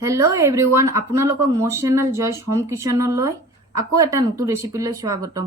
Hello everyone আপোনালোকক মোৰ channel জয়ছ home কিচেনলৈ আকৌ এটা নতুন ৰেচিপিলৈ স্বাগতম।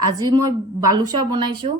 আজি মই বালুচা বনাইছো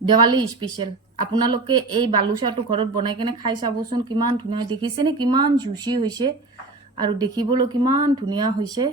দেৱালী স্পেশাল। আপোনালোকে এই বালুচাটো ঘৰত বনাই কেনে খাই চাবচোন কিমান ধুনীয়া দেখিছে নে, কিমান জুচি হৈছে আৰু দেখিবলৈ কিমান ধুনীয়া হৈছে।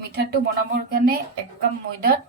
মিঠাটো বনাবৰ কাৰণে 1 কাপ ময়দাত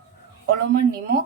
অলপমান নিমখ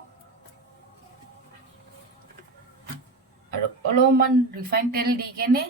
আৰু অলপমান ৰিফাইন তেল দি কেনে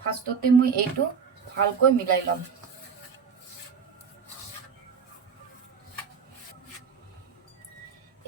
ফাৰ্ষ্টতে মই এইটো ভালকৈ মিলাই লম।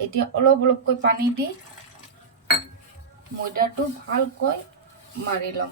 এতিয়া অলপকৈ পানী দি ময়দাটো ভালকৈ মাৰি লম।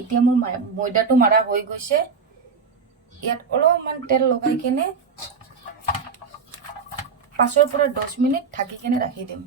এতিয়া মোৰ ময়দাটো মাৰা হৈ গৈছে। ইয়াত অলপমান তেল লগাই কেনে 5 পৰা 10 মিনিট ঢাকি কেনে ৰাখি দিম।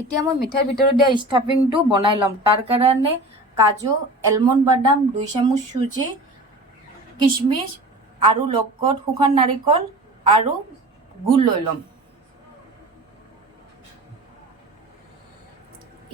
এতিয়া মই মিঠাৰ ভিতৰত দিয়া ষ্টাফিংটো বনাই লম। তাৰ কাৰণে কাজু, এলমন্ড বাদাম, 2 চামুচ সুজি, কিশমিশ আৰু লগত শুকান নাৰিকল আৰু গুড় লৈ লম।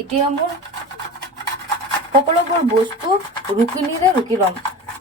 এতিয়া মোৰ সকলোবোৰ বস্তু ৰুকিনিৰে ৰুকি লম।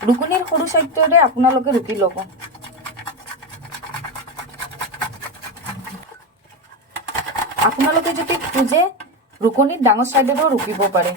ৰুকনিৰ সৰু চাইডৰে আপোনালোকে ৰুকি ল'ব। আপোনালোকে যদি খুজে ৰুকনিৰ ডাঙৰ চাইডেও ৰুকিব পাৰে,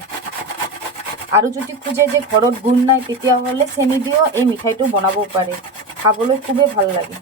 আৰু যদি খুজে যে ঘৰত গুড় নাই তেতিয়াহ'লে চেনি দিও এই মিঠাইটো বনাব পাৰে। খাবলৈ খুবেই ভাল লাগে।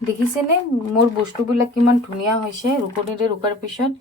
দেখিছেনে মোৰ বস্তুবিলাক কিমান ধুনীয়া হৈছে ৰুকনিৰে ৰুকাৰ পিছত।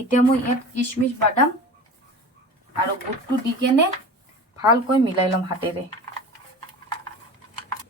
এতিয়া মই ইয়াত কিশমিশ, বাদাম আৰু গুড়টো দি কেনে ভালকৈ মিলাই লম হাতেৰে।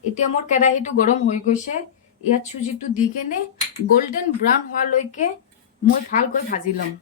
এতিয়া মোৰ কেৰাহীটো গৰম হৈ গৈছে। ইয়াত সুজিটো দি কেনে গোল্ডেন ব্ৰাউন হোৱালৈকে মই ভালকৈ ভাজি লম।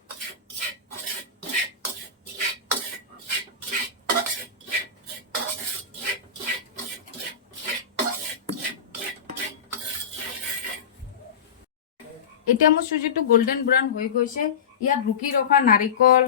এতিয়া মোৰ সুজিটো গোল্ডেন ব্ৰাউন হৈ গৈছে। ইয়াত ৰুকি ৰখা নাৰিকল,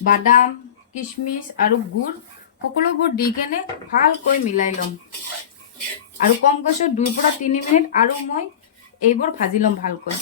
বাদাম, কিশমিশ আৰু গুড় সকলোবোৰ দি কেনে ভালকৈ মিলাই লম। আৰু কম গেছত 2 পৰা 3 মিনিট আৰু মই এইবোৰ ভাজি লম ভালকৈ।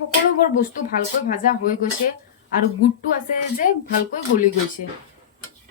সকলোবোৰ বস্তু ভালকৈ ভাজা হৈ গৈছে আৰু গুড়টো আছে যে ভালকৈ গলি গৈছে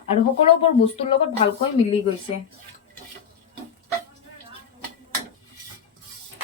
আৰু সকলোবোৰ বস্তুৰ লগত ভালকৈ মিলি গৈছে।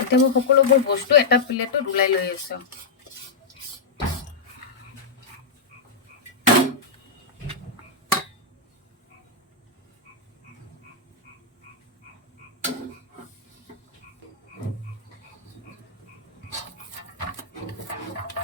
এতিয়া মই সকলোবোৰ বস্তু এটা প্লেটত ওলাই লৈ আছো।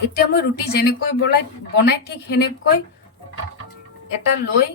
এতিয়া মই ৰুটি যেনেকৈ বনাই ঠিক সেনেকৈ এটা লৈ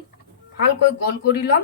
ভালকৈ গোল কৰি লম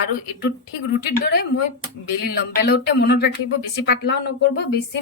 আৰু এটো ঠিক ৰুটিৰ দৰে মই বেলি লম। বেলতে মনত ৰাখিব বেছি পাতলাও নকৰিব, বেছি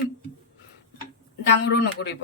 ডাঙৰো নকৰিব।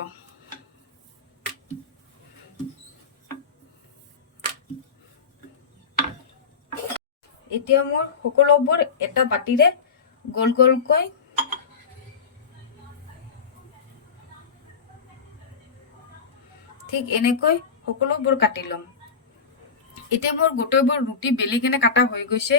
এতিয়া মোৰ সকলোবোৰ এটা বাটিৰে গোল গোলকৈ ঠিক এনেকৈ সকলোবোৰ কাটি লম। এতিয়া মোৰ গোটেইবোৰ ৰুটি বেলি কেনে কাটা হৈ গৈছে।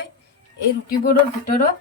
এই ৰুটিবোৰৰ ভিতৰত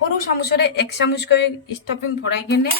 সৰু চামুচৰে 1 চামুচকৈ ষ্টাফিং ভৰাই কেনে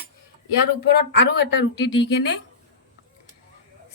ইয়াৰ ওপৰত আৰু এটা ৰুটি দি কেনে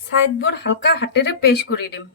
সাইডবোৰ হালকা হাতেৰে পেষ্ট কৰি দিম।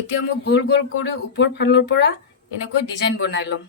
এতিয়া মই গোল গোল কৰি ওপৰ ফালৰ পৰা এনেকৈ ডিজাইন বনাই লম।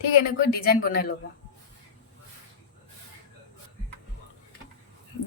ঠিক এনেকৈ ডিজাইন বনাই ল'ব।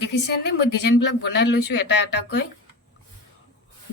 দেখিছেনে মই ডিজাইনবিলাক বনাই লৈছো এটা এটাকৈ।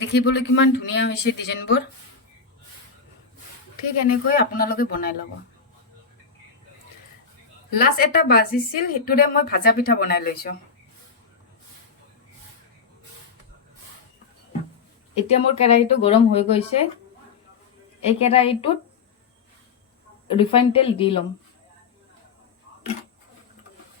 দেখিবলৈ কিমান ধুনীয়া হৈছে ডিজাইনবোৰ। ঠিক এনেকৈ আপোনালোকে বনাই ল'ব। লাষ্ট এটা বাজিছিল হেতুৰে মই ভাজা পিঠা বনাই লৈছো। এতিয়া মোৰ কেৰাহীটো গৰম হৈ গৈছে। এই কেৰাহীটোত ৰিফাইন তেল দি লম।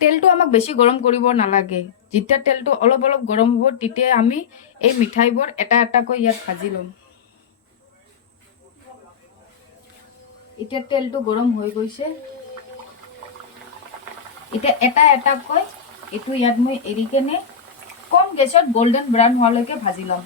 তেলটো আমাক বেছি গৰম কৰিব নালাগে, যেতিয়া তেলটো অলপ অলপ গৰম হ'ব তেতিয়া আমি এই মিঠাইবোৰ এটা এটাকৈ ইয়াত ভাজি ল'ম। এতিয়া তেলটো গৰম হৈ গৈছে, এতিয়া এটা এটাকৈ এইটো ইয়াত মই এৰি কেনে কম গেছত গোল্ডেন ব্ৰাউন হোৱালৈকে ভাজি ল'ম।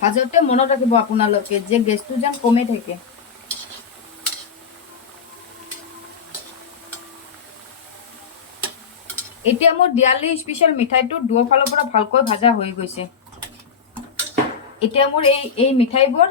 ভাজতে মনত ৰাখিব আপোনালোকে যে গেছটো যেন কমে থাকে। এতিয়া মোৰ দিৱালী স্পেচিয়েল মিঠাইটো দুয়োফালৰ পৰা ভালকৈ ভাজা হৈ গৈছে। এতিয়া মোৰ এই মিঠাইবোৰ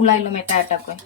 ওলাই ল'ম এটা এটাকৈ।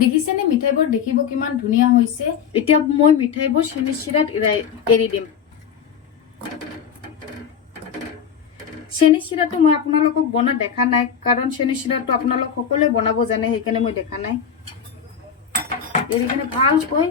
দেখিছেনে মিঠাইবোৰ দেখিব কিমান ধুনীয়া হৈছে। এতিয়া মই মিঠাইবোৰ চেনি চিৰাত এৰি দিম। চেনি চিৰাটো মই আপোনালোকক বনা দেখা নাই, কাৰণ চেনি চিৰাটো আপোনালোক সকলোৱে বনাব জানে, সেইকাৰণে মই দেখা নাই। এৰি কিনে ভালকৈ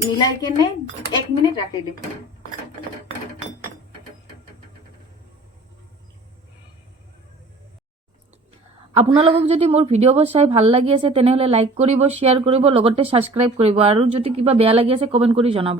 মিলাই কেনে 1 মিনিট ৰাখি দিম। আপোনালোকক যদি মোৰ ভিডিঅ'বোৰ চাই ভাল লাগি আছে তেনেহ'লে লাইক কৰিব, শ্বেয়াৰ কৰিব, লগতে ছাবস্ক্ৰাইব কৰিব, আৰু যদি কিবা বেয়া লাগি আছে কমেণ্ট কৰি জনাব।